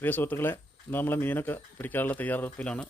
പ്രിയ സുഹൃത്തുക്കളെ, നമ്മൾ മീനൊക്കെ പിടിക്കാനുള്ള തയ്യാറെടുപ്പിലാണ്.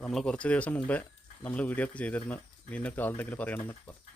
നമ്മൾ കുറച്ച് ദിവസം മുമ്പേ നമ്മൾ വീഡിയോ ഒക്കെ ചെയ്തിരുന്നു, മീനൊക്കെ ആളുണ്ടെങ്കിൽ പറയണമെന്നൊക്കെ പറഞ്ഞു.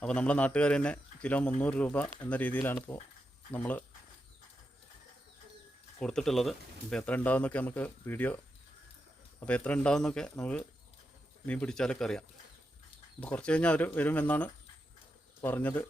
അപ്പോൾ നമ്മളെ നാട്ടുകാർ തന്നെ കിലോ 300 രൂപ എന്ന രീതിയിലാണ് ഇപ്പോൾ നമ്മൾ കൊടുത്തിട്ടുള്ളത്. ഇപ്പോൾ എത്ര ഉണ്ടാവുമെന്നൊക്കെ നമുക്ക് വീഡിയോ, അപ്പോൾ എത്ര ഉണ്ടാവുമെന്നൊക്കെ നമുക്ക് മീൻ പിടിച്ചാലൊക്കെ അറിയാം. അപ്പോൾ കുറച്ച് കഴിഞ്ഞാൽ അവർ വരുമെന്നാണ് പറഞ്ഞത്.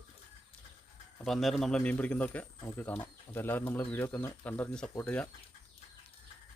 അപ്പോൾ അന്നേരം നമ്മൾ മീൻ പിടിക്കുന്നതൊക്കെ നമുക്ക് കാണാം. അപ്പോൾ എല്ലാവരും നമ്മൾ വീഡിയോ ഒക്കെ ഒന്ന് കണ്ടറിഞ്ഞ് സപ്പോർട്ട് ചെയ്യാം.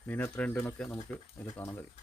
മീൻ എത്ര ഉണ്ട് എന്നൊക്കെ നമുക്ക് അതിൽ കാണാൻ കഴിയും.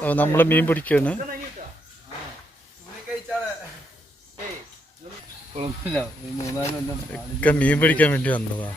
അപ്പോൾ നമ്മൾ മീൻ പിടിക്കുകയാണ്. ഒക്കെ മീൻ പിടിക്കാൻ വേണ്ടി വന്നതാ.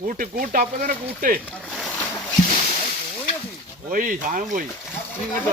കൂട്ട് കൂട്ട് അപ്പൊ തന്നെ കൂട്ട് പോയി സാധനം പോയി ഇങ്ങോട്ടോ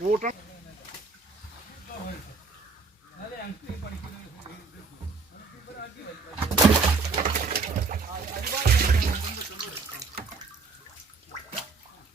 കൂട്ടം.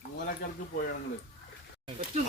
മൂലക്കിടക്ക് പോയാണെങ്കില്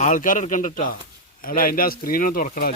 ആൾക്കാരെടുക്കണ്ടട്ടാ. എവിടെ അതിന്റെ ആ സ്ക്രീനൊന്ന് തുറക്കടാ.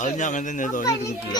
അത് ഞാൻ അങ്ങനെ തന്നെ തോന്നിയിട്ടില്ല.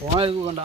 പോകണ്ട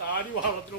താടി വള്ളത്തിന്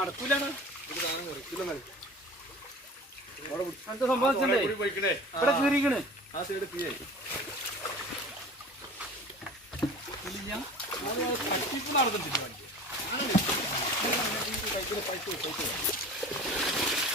നടക്കൂലാണ്.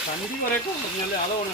ചണ്ടി കുറേയൊക്കെ പറഞ്ഞല്ലേ അതോടെ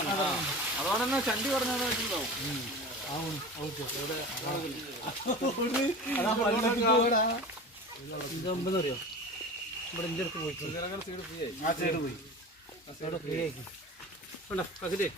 ചണ്ടി പറഞ്ഞാൽ ഇതെന്തെന്നറിയോ, ഇവിടെ എൻ്റെ അടുത്ത് പോയി ആ സൈഡ് പോയി ഫ്രീ ആയിരിക്കും. പകുതി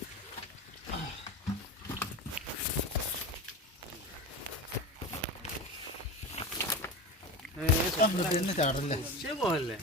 ചാടല്ലേ പോകല്ലേ.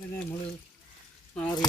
പിന്നെ നമ്മള് മാറി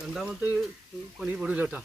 രണ്ടാമത്തെ പണി പൊടിയില്ല കേട്ടാ.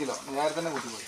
കിലോ തന്നെ കൂട്ടിപ്പോയി.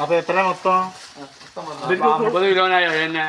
അപ്പൊ എത്ര മൊത്തം? 50 കിലോനായോ എന്നെ?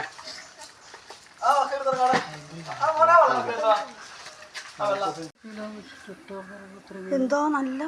എന്തോ നല്ല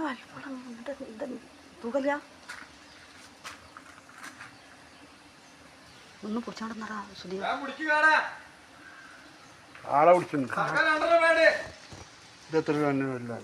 തൂക്കല്ല. ഒന്ന് പിടിച്ചോണ്ടെന്നടാ സുധീ. ആളെ പിടിക്കുന്നു. ഇത് എത്ര രൂപ? 7,600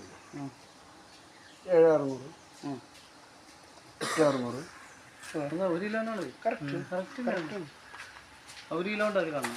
8,600. 1 കിലോനാണ്. കറക്റ്റ് 1 കിലോ ഉണ്ട് അത് കാണാം.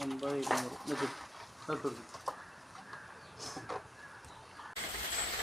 90-200.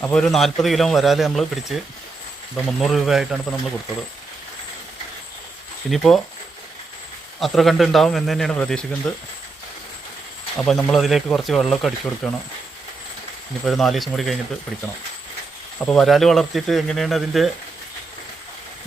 അപ്പോൾ ഒരു 40 കിലോ വരാല് നമ്മൾ പിടിച്ച് ഇപ്പോൾ 300 രൂപയായിട്ടാണ് ഇപ്പോൾ നമ്മൾ കൊടുത്തത്. ഇനിയിപ്പോൾ അത്ര കണ്ടുണ്ടാവും എന്ന് തന്നെയാണ് പ്രതീക്ഷിക്കുന്നത്. അപ്പോൾ നമ്മളതിലേക്ക് കുറച്ച് വെള്ളമൊക്കെ അടിച്ചു കൊടുക്കണം. ഇനിയിപ്പോൾ ഒരു 4 ദിവസം കൂടി കഴിഞ്ഞിട്ട് പിടിക്കണം. അപ്പോൾ വരാൽ വളർത്തിയിട്ട് എങ്ങനെയാണ് അതിൻ്റെ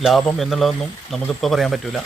ലാഭം എന്നുള്ളതൊന്നും നമുക്കിപ്പോൾ പറയാൻ പറ്റില്ല.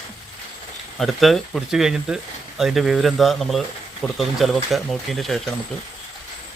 അടുത്ത് പിടിച്ചു കഴിഞ്ഞിട്ട് അതിൻ്റെ വിവരം എന്താ, നമ്മൾ കൊടുത്തതും ചിലവൊക്കെ നോക്കിയതിൻ്റെ ശേഷം നമുക്ക്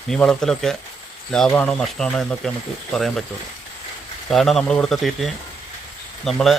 മീൻ വളർത്തലൊക്കെ ലാഭമാണോ നഷ്ടമാണോ എന്നൊക്കെ നമുക്ക് പറയാൻ പറ്റുള്ളൂ. കാരണം നമ്മൾ കൊടുത്ത തീറ്റയും നമ്മളെ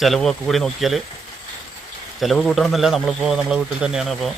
ചിലവൊക്കെ കൂടി നോക്കിയാൽ, ചിലവ് കൂട്ടണമെന്നില്ല, നമ്മളിപ്പോൾ നമ്മളെ വീട്ടിൽ തന്നെയാണ്, അപ്പോൾ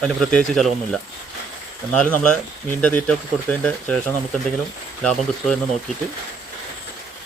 അതിന് പ്രത്യേകിച്ച് ചിലവൊന്നുമില്ല. എന്നാലും നമ്മളെ മീനിൻ്റെ തീറ്റയൊക്കെ കൊടുത്തതിൻ്റെ ശേഷം നമുക്ക് എന്തെങ്കിലും ലാഭം കിട്ടുമോ എന്ന് നോക്കിയിട്ട്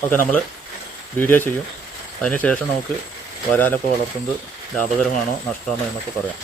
ഒക്കെ നമ്മൾ വീഡിയോ ചെയ്യും. അതിന് ശേഷം നമുക്ക് വരാലൊക്കെ വളർത്തുന്നത് ലാഭകരമാണോ നഷ്ടമാണോ എന്നൊക്കെ പറയാം.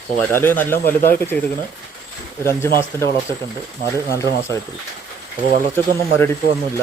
അപ്പോൾ വരാൽ നല്ല വലുതായൊക്കെ ചെയ്തിരിക്കുന്നത്. ഒരു 5 മാസത്തിൻ്റെ വളർച്ചയൊക്കെ ഉണ്ട്, 4-4.5 മാസമായിട്ടുള്ളൂ. അപ്പോൾ വളർച്ചയ്ക്കൊന്നും മരടിപ്പൊന്നുമില്ല.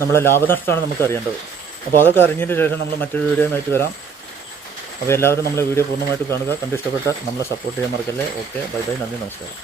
നമ്മളെ ലാഭനഷ്ടമാണ് നമുക്ക് അറിയേണ്ടത്. അപ്പോൾ അതൊക്കെ അറിഞ്ഞതിന് ശേഷം നമ്മൾ മറ്റൊരു വീഡിയോയുമായിട്ട് വരാം. അപ്പോൾ എല്ലാവരും നമ്മളെ വീഡിയോ പൂർണ്ണമായിട്ട് കാണുക. കണ്ട് ഇഷ്ടപ്പെട്ടാൽ നമ്മളെ സപ്പോർട്ട് ചെയ്യാൻ മറക്കല്ലേ. ഓക്കെ, ബൈ ബൈ, നന്ദി, നമസ്കാരം.